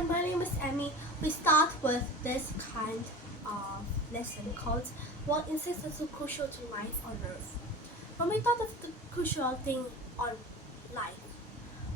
everyone, my name is Emmy. We start with this kind of lesson called what insects are so crucial to life on Earth. When we thought of the crucial thing on life,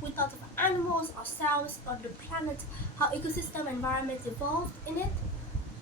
we thought of animals, ourselves, on the planet, how ecosystem environment evolved in it.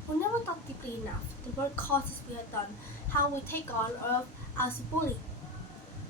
We never thought deeply enough the work causes we had done, how we take on Earth as a bully.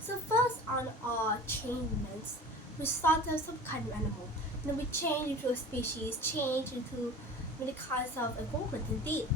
So first on our chainments, we start as some kind of animal. Then we change into a species, change into many kinds of evolvement indeed.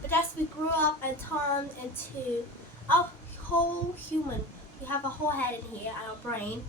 But as we grew up and turned into a whole human, we have a whole head in here and our brain,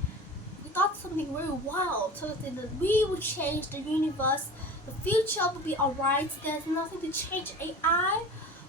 we thought something very wild, something that we would change the universe, the future would be alright, there's nothing to change AI.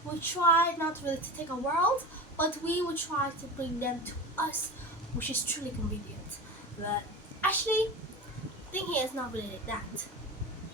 We try not really to take a world, but we will try to bring them to us, which is truly convenient. But actually, the thing here is not really like that.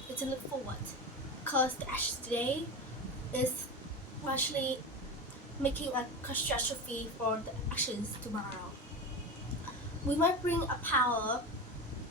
It's to look forward, because the action today is actually making a catastrophe for the actions tomorrow. We might bring a power,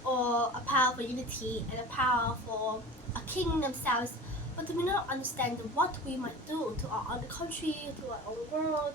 or a power for unity, and a power for a king themselves, but we not understand what we might do to our own country, to our own world.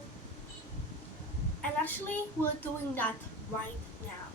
And actually, we're doing that right now.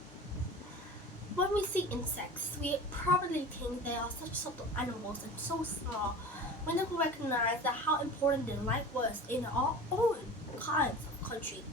When we see insects, we probably think they are such subtle animals and so small. We never recognize that how important their life was in our own kinds of country.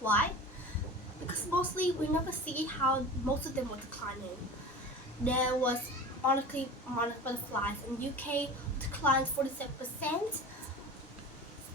Why? Because mostly we never see how most of them were declining. There was honestly monarch butterflies in UK declined 47%,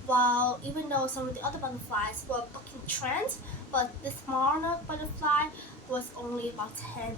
while even though some of the other butterflies were bucking trends, but this monarch butterfly was only about 10%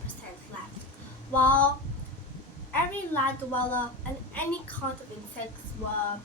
left. While every land dweller and any kind of insects were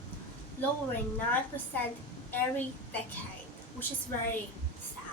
lowering 9% every decade, which is very sad.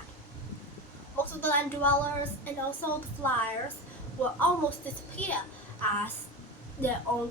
Most of the land dwellers and also the flyers will almost disappear as their own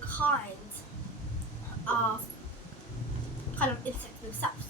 of kind of insects themselves.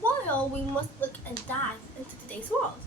While we must look and dive into today's world.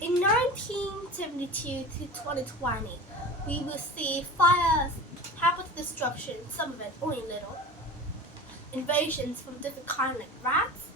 In 1972 to 2020, we will see fires, habitat destruction, some of it only little, invasions from different kinds like rats.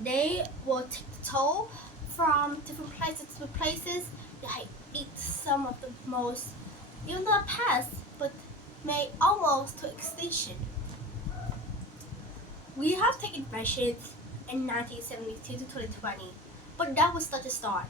They will take the toll from different places to places. They eat some of the most, even though pests, but may almost to extinction. We have taken measures in 1972 to 2020, but that was such a start.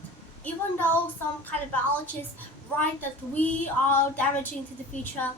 Even though some kind of biologists write that we are damaging to the future,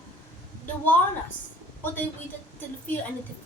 they warn us, but we didn't feel any different.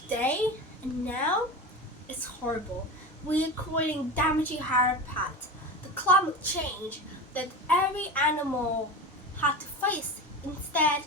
Today and now, it's horrible. We are creating damaging habitat, the climate change that every animal had to face. Instead,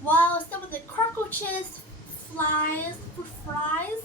while some of the cockroaches, flies, fruit flies,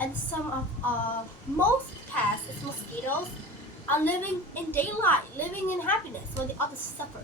and some of our most pests, as mosquitoes, are living in daylight, living in happiness, while the others suffered,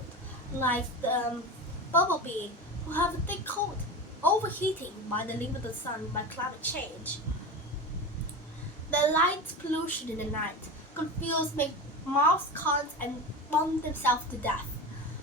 like the bumblebee, who have a thick coat, overheating by the heat of the sun by climate change. The light pollution in the night confuse make moths cons and burn themselves to death.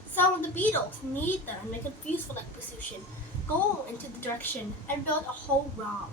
Some of the beetles need them and they confuse for like position, go into the direction and build a hole wrong.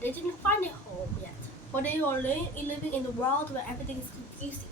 They didn't find a home yet, but they are living in a world where everything is confusing.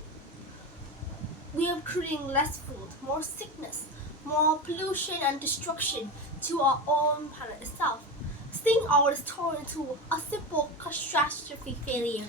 We are creating less food, more sickness, more pollution and destruction to our own planet itself. Seeing ours turn into a simple catastrophe failure,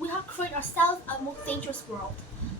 we have created ourselves a more dangerous world.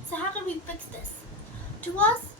So how can we fix this? To us,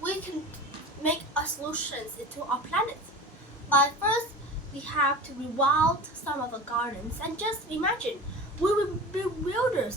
we can make our solutions into our planet. But first, we have to rewild some of our gardens and just imagine we will bewilder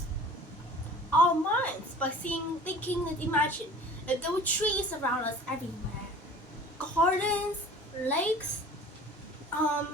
our minds by thinking and imagine if there were trees around us everywhere, gardens, lakes,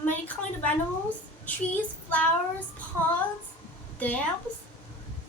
many kind of animals, trees, flowers, ponds, dams.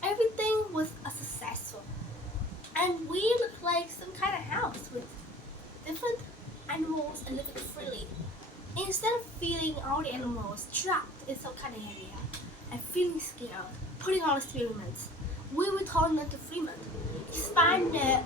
Everything was a successful, and we look like some kind of house with different animals and living freely. Instead of feeling all the animals trapped in some kind of area and feeling scared, putting on experiments, we return them to freedom, expand their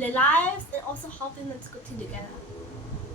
their lives and also helping them to continue together.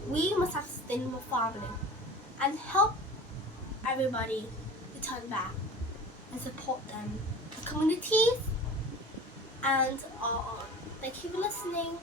We must have sustainable farming and help everybody to turn back and support them, the communities, and thank you for listening.